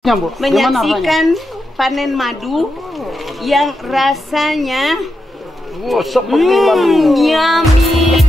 Menyaksikan panen madu yang rasanya seperti madu. Yummy.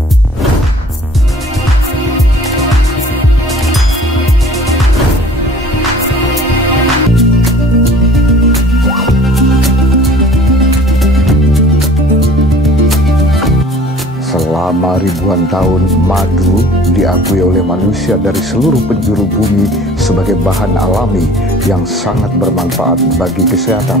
Selama ribuan tahun, madu diakui oleh manusia dari seluruh penjuru bumi sebagai bahan alami yang sangat bermanfaat bagi kesehatan.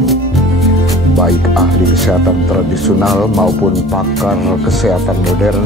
Baik ahli kesehatan tradisional maupun pakar kesehatan modern,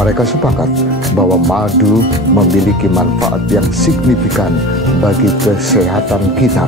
mereka sepakat bahwa madu memiliki manfaat yang signifikan bagi kesehatan kita.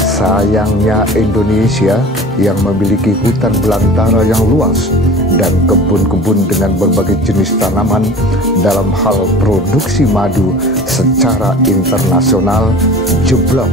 Sayangnya Indonesia yang memiliki hutan belantara yang luas dan kebun-kebun dengan berbagai jenis tanaman dalam hal produksi madu secara internasional jeblok.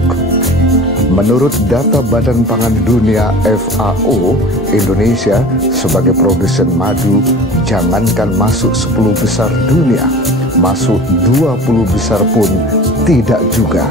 Menurut data Badan Pangan Dunia FAO, Indonesia sebagai produsen madu jangankan masuk 10 besar dunia, masuk 20 besar pun tidak juga.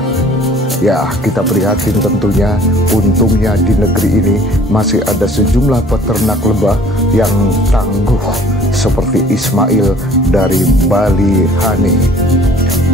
Ya, kita prihatin tentunya. Untungnya di negeri ini masih ada sejumlah peternak lebah yang tangguh seperti Ismail dari Bali Hani.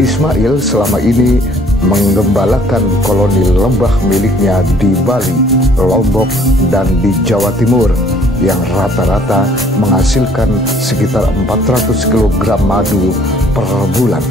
Ismail selama ini menggembalakan koloni lebah miliknya di Bali, Lombok, dan di Jawa Timur yang rata-rata menghasilkan sekitar 400 kg madu per bulan.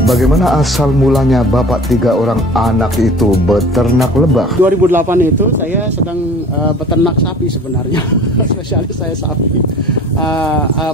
Bagaimana asal mulanya bapak 3 orang anak itu beternak lebah? 2008 itu saya sedang beternak sapi sebenarnya, spesialis saya sapi.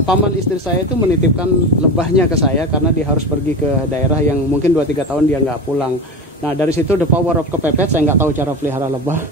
Paman istri saya itu menitipkan lebahnya ke saya karena dia harus pergi ke daerah yang mungkin 2-3 tahun dia nggak pulang. Nah dari situ the power of kepepet, saya nggak tahu cara pelihara lebah.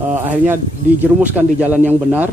Akhirnya dijerumuskan di jalan yang benar.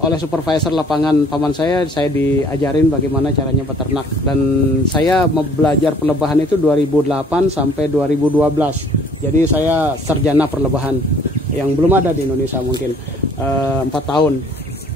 Oleh supervisor lapangan paman saya diajarin bagaimana caranya beternak, dan saya belajar perlebahan itu 2008 sampai 2012. Jadi saya sarjana perlebahan yang belum ada di Indonesia mungkin 4 tahun.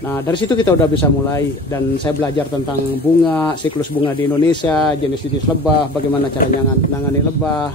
Nah dari situ kita udah bisa mulai, dan saya belajar tentang bunga, siklus bunga di Indonesia, jenis-jenis lebah, bagaimana caranya menangani lebah.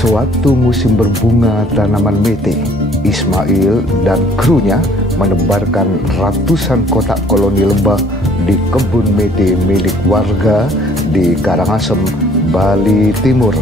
Suatu musim berbunga tanaman mete, Ismail dan krunya menebarkan ratusan kotak koloni lebah di kebun mete milik warga di Karangasem, Bali Timur.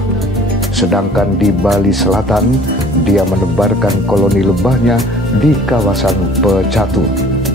Sedangkan di Bali Selatan, dia menebarkan koloni lebahnya di kawasan Pecatu,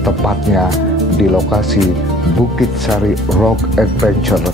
tepatnya di lokasi Bukit Sari Rock Adventure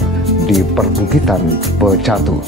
di perbukitan Pecatu.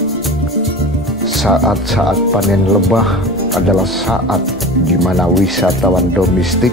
Saat-saat panen lebah adalah saat di mana wisatawan domestik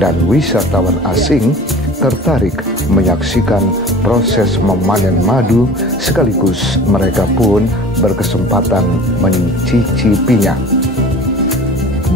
dan wisatawan asing tertarik menyaksikan proses memanen madu, sekaligus mereka pun berkesempatan mencicipinya.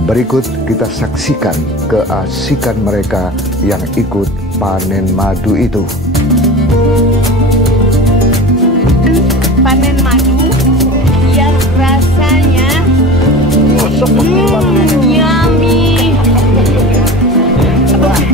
Berikut kita saksikan keasikan mereka yang ikut panen madu itu. Panen madu yang rasanya yummy.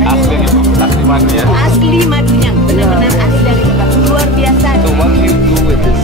Asli madunya. Asli madunya, benar-benar asli dari lebah, luar biasa. So what do you do with this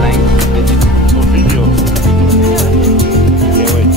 blank video? Okay, wait.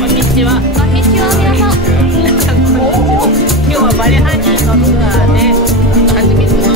Konnichiwa. Konnichiwa, minasan.今日はバリハニーのツアーで初めての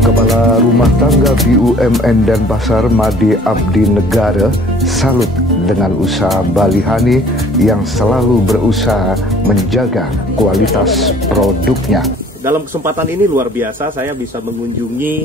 Kepala Rumah Tangga BUMN Denpasar Made Abdi Negara salut dengan usaha Bali Hani yang selalu berusaha menjaga kualitas produknya. dalam kesempatan ini luar biasa saya bisa mengunjungi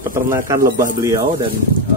peternakan lebah beliau, dan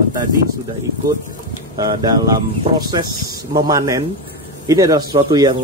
tadi sudah ikut dalam proses memanen. Ini adalah sesuatu yang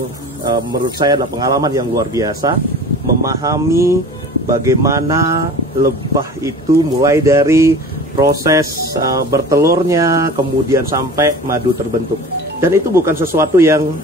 menurut saya adalah pengalaman yang luar biasa, memahami bagaimana lebah itu mulai dari proses bertelurnya, kemudian sampai madu terbentuk. Dan itu bukan sesuatu yang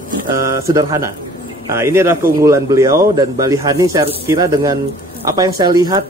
sederhana. Nah, ini adalah keunggulan beliau, dan Bali Honey saya kira dengan apa yang saya lihat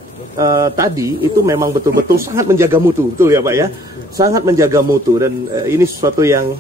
tadi itu memang betul-betul sangat menjaga mutu, betul ya Pak ya? Sangat menjaga mutu, dan ini sesuatu yang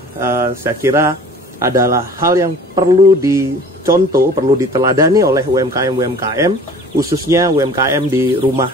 saya kira adalah hal yang perlu dicontoh, perlu diteladani oleh UMKM-UMKM, khususnya UMKM di rumah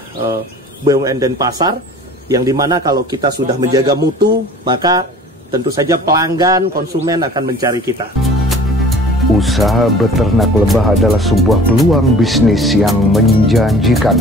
BUMN Denpasar, yang dimana kalau kita sudah menjaga mutu, maka tentu saja pelanggan, konsumen akan mencari kita. Usaha beternak lebah adalah sebuah peluang bisnis yang menjanjikan.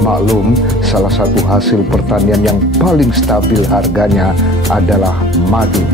Maklum, salah satu hasil pertanian yang paling stabil harganya adalah madu.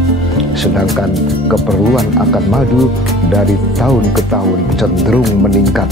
Sedangkan keperluan akan madu dari tahun ke tahun cenderung meningkat.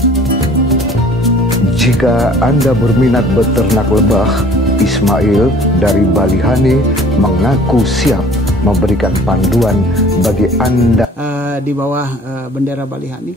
Jika Anda berminat beternak lebah, Ismail dari Bali Honey mengaku siap memberikan panduan bagi Anda. Di bawah bendera Bali Honey,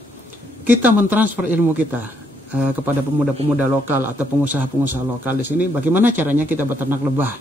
kita mentransfer ilmu kita kepada pemuda-pemuda lokal atau pengusaha-pengusaha lokal di sini. Bagaimana caranya kita beternak lebah?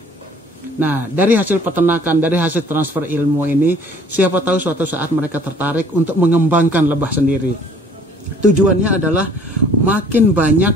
Nah, dari hasil peternakan, dari hasil transfer ilmu ini, siapa tahu suatu saat mereka tertarik untuk mengembangkan lebah sendiri. Tujuannya adalah makin banyak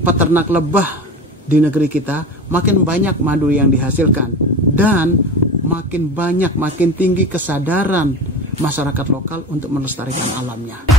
peternak lebah di negeri kita, makin banyak madu yang dihasilkan, dan makin banyak, makin tinggi kesadaran masyarakat lokal untuk melestarikan alamnya.